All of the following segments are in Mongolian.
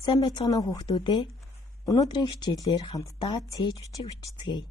Сайн байцгаана уу хүүхдүүдээ. Өнөөдрийн хичээлээр хамтдаа цээж бичиг бичицгээе.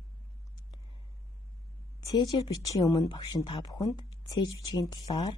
Цээжээр бичих өмнө багш нь та бүхэнд цээж бичгийн талаар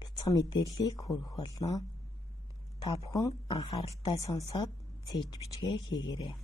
бяцхан мэдээллийг хүргэх болно. Та бүхэн анхааралтай сонсоод цээж бичгээ хийгээрэй.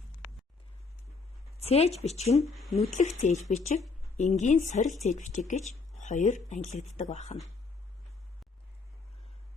Цээж бичиг нь нүдлэх цээж бичиг, энгийн сорил цээж бичиг гэж хоёр ангилагддаг байна.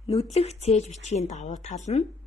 Нүдлэх цээж бичгийн давуу тал нь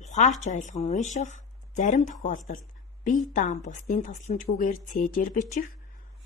ухаарч ойлгон унших, зарим тохиолдолд бие даан бусдын тусламжгүйгээр цээжээр бичих,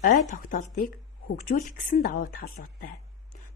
ой тогтоолтыг хөгжүүлэх гэсэн давуу талуудтай.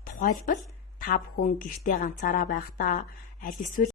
Тухайлбал та бүхэн гэртээ ганцаараа байхдаа аль эсвэл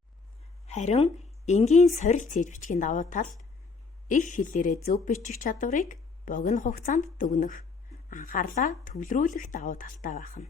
харин энгийн сорил цээж бичгийн давуу тал их хэлээрээ зөв бичих чадварыг богино хугацаанд дүгнэх, анхаарлаа төвлөрүүлэх давуу талтай байна.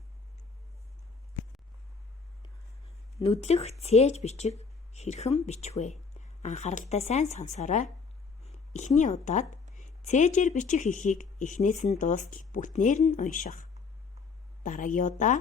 Нүдлэх цээж бичиг хэрхэн бичих вэ? Анхааралтай сайн сонсоорой. Эхний удаад цээжээр бичих эхийг эхнээс нь дуустал бүтнээр нь унших. Дараагийн удаа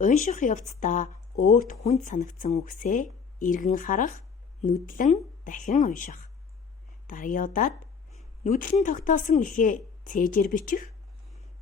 унших явцдаа өөрт хүнд санагдсан үгсээ эргэн харах, нүдлэн дахин унших. Дараагийн удаад нүдлэн тогтоосон эхээ цээжээр бичих.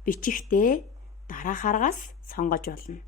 Бичихдээ дараах аргаас сонгож болно.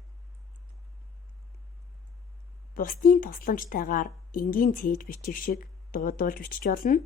Бусдын тусламжтайгаар энгийн цээж бичих шиг дуудуулж бичиж болно.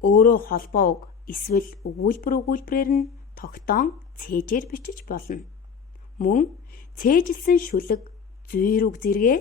Өөрөө холбоо үг эсвэл өгүүлбэрээр нь тогтоон цээжээр бичиж болно. Мөн цээжилсэн шүлэг, зүйр үг зэрэгээ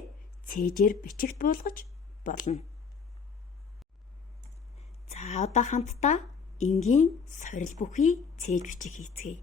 цээжээр бичигт буулгаж болно. За одоо хамтдаа энгийн сорил бүхий цээж бичиг хийцгээе.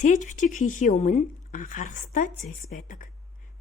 Цээж бичиг хийхээ өмнө анхаарах ёстой зүйлс байдаг.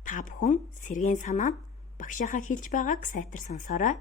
Та бүхэн сэргийн санаад багшийнхаа хэлж байгааг сайтар сонсоорой.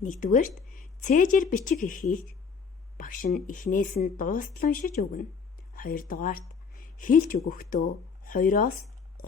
Нэгдүгээрт цээжээр бичих эхийг багш нь эхнээс нь дуустал уншиж өгнө. Хоёрдугаарт хэлж өгөхдөө 2-оос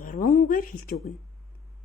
3 үгээр хэлж өгнө.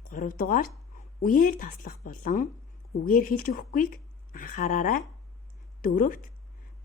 Гуравдугаарт үеэр таслах болон үгээр хэлж өгөхгүйг анхаараарай. Дөрөвт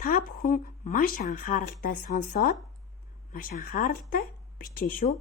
та бүхэн маш анхааралтай сонсоод маш анхааралтай бичин шүү.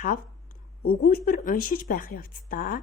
5. Өгүүлбэр уншиж байх явцдаа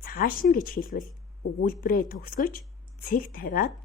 цааш нь гэж хэлбэл өгүүлбэрээ төгсгөж цэг тавиад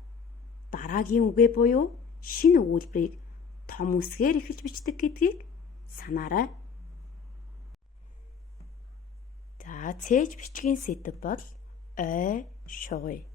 дараагийн үгээ буюу шинэ өгүүлбэрийг том үсгээр эхэлж бичдэг гэдгийг санаарай. За цээж бичгийн сэдэв бол ой шугуй.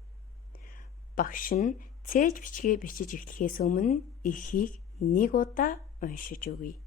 Багш нь цээж бичгээ бичиж эхлэхээс өмнө эхийг нэг удаа уншиж өгье.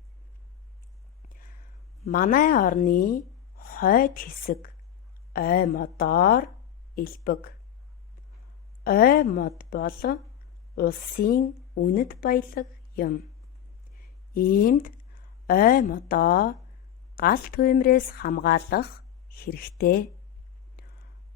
Манай орны хойд хэсэг ой модоор элбэг. Ой мод бол улсын үнэт баялаг юм. Иймд ой модоо галт хуймрээс хамгаалах хэрэгтэй.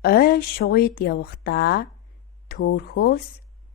Ой шугуйд явахдаа төөрхөөс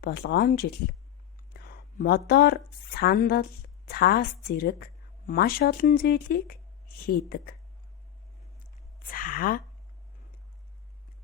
болгоомжил. Модоор сандал, цаас зэрэг маш олон зүйлийг хийдэг. За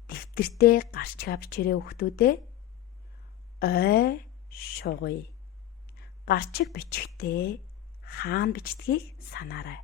дэвтэртээ гарч хавчирээ хүүхдүүдээ. Ой шугуй. Гарчиг бичихтээ хаана бичдгийг санаарай.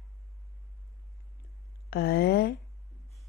Ой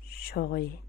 шугуй.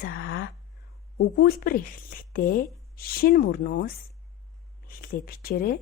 За өгүүлбэр эхлэхдээ шинэ мөрнөөс эхлээд бичээрэй.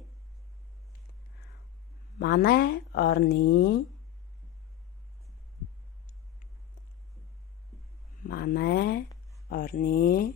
Манай орны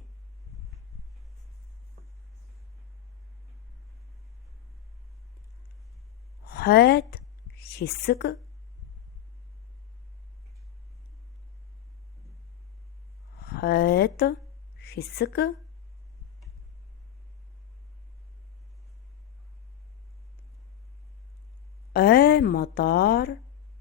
хойд хэсэг ой модоор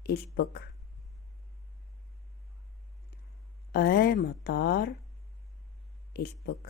элбэг. Ой модоор элбэг.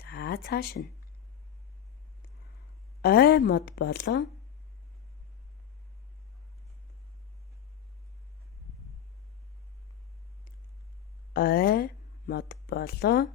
За цааш нь ой мод бол ой мод бол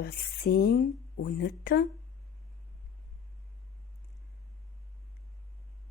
улсын үнэт,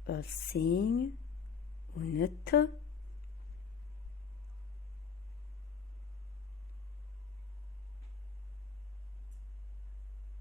улсын үнэт,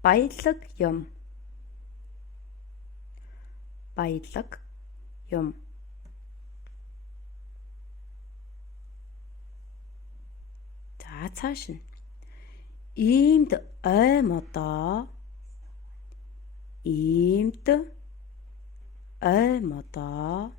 баялаг юм, баялаг юм. За цааш нь иймд ой модоо, иймд ой модоо,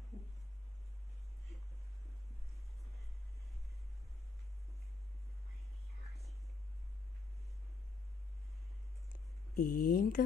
иймд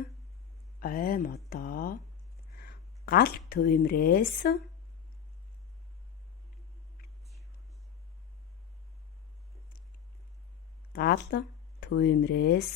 ой модоо, гал төвөмрөөс, гал төвөмрөөс,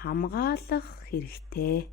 хамгаалах хэрэгтэй,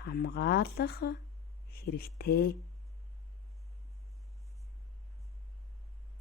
хамгаалах хэрэгтэй.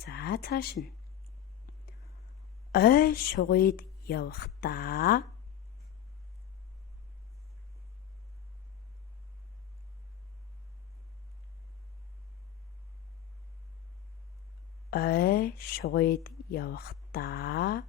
За цааш нь ой шугойд явахдаа, ой шугойд явахдаа,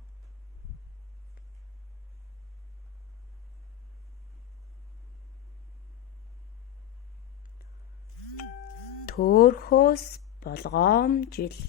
төөрхөөс болгоомжил,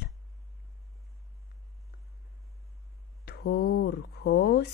төөрхөөс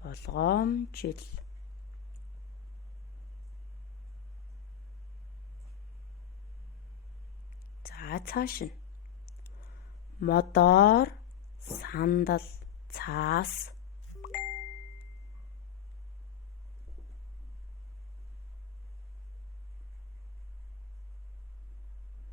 болгоомжил. За цааш нь модоор, сандал, цаас,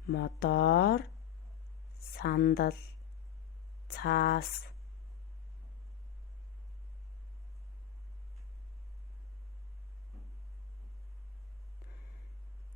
модоор, сандал, цаас,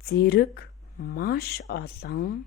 зэрэг маш олон,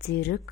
зэрэг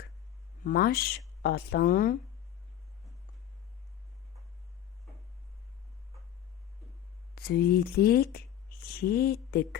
маш олон, зүйлийг хийдэг,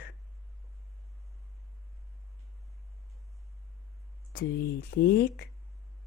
зүйлийг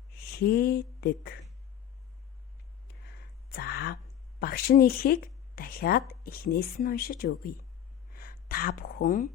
хийдэг. За багш нь ихийг дахиад эхнээс нь уншиж өгье. Та бүхэн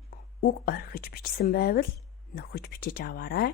үг орхиж бичсэн байвал нөхөж бичиж аваарай.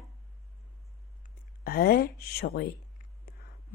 Ой шугуй.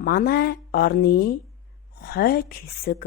Манай орны хойд хэсэг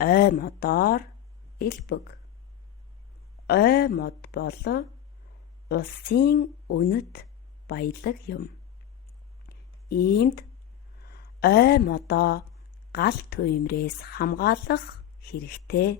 ой модоор элбэг. Ой мод бол улсын үнэт баялаг юм. Иймд ой модоо гал төвөмрөөс хамгаалах хэрэгтэй.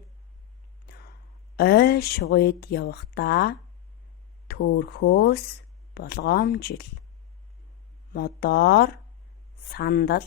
Ой шугойд явахдаа төөрхөөс болгоомжил, модоор, сандал,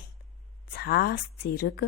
цаас зэрэг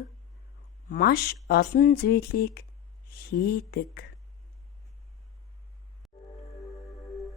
маш олон зүйлийг хийдэг.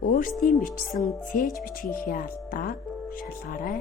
Өөрсдийн бичсэн цээж бичгийнхээ алдаа шалгаарай.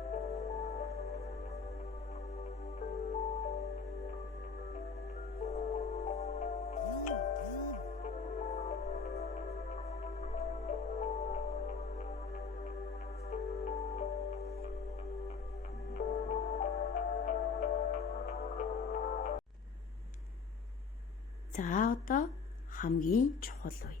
За одоо хамгийн чухал үе.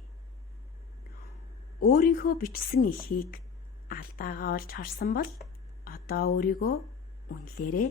Өөрийнхөө бичсэн эхийг алдаагаа олж харсан бол одоо өөрийгөө үнэлээрэй.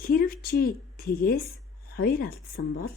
Хэрв чи тгээс 2 алдсан бол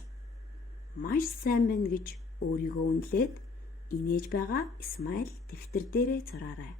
маш сайн байна гэж өөрийгөө үнэлээд инээж байгаа Исмаил дэвтэр дээрээ зураарай.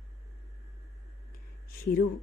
Хэрв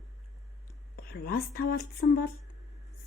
3-5 алдсан бол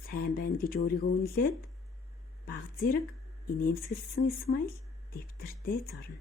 сайн байна гэж өөрийгөө үнэлээд бага зэрэг инээмсэглэсэн Исмаил дэвтэртээ зурна.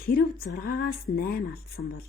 Хэрв 6-аас 8 алдсан бол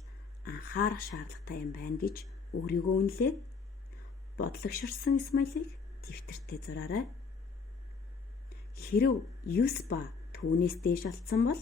анхаарах шаардлагатай юм байна гэж өөрийгөө үнэлээд бодлогоширсан Исмаилыг дэвтэртээ зураарай. Хэрв 9 ба түүнээс дээш алдсан бол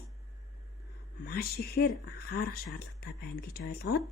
маш ихээр анхаарах шаардлагатай байна гэж ойлгоод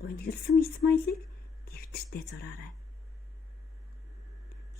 гунигласан Исмаилыг дэвтэртээ зураарай.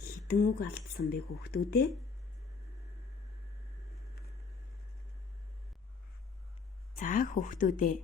Хэдэн үг алдсан бэ хүүхдүүдээ? За хүүхдүүдээ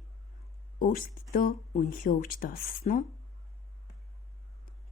өөрсдөө үнэлгээ өгч дууссан уу?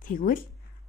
Тэгвэл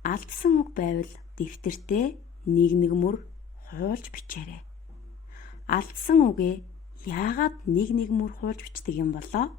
алдсан үг байвал дэвтэртээ нэг мөр хуулж бичээрэй. Алдсан үгээ яагаад нэг мөр хуулж бичдэг юм болоо?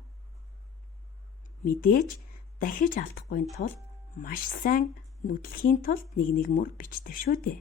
Мэдээж дахиж алдахгүй тул маш сайн нүдлэхийн тулд нэг мөр бичдэг шүү дээ.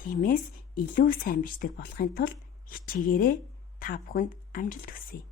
Тиймээс илүү сайн бичдэг болохын тулд хичээгээрээ та бүхэнд амжилт хүсье.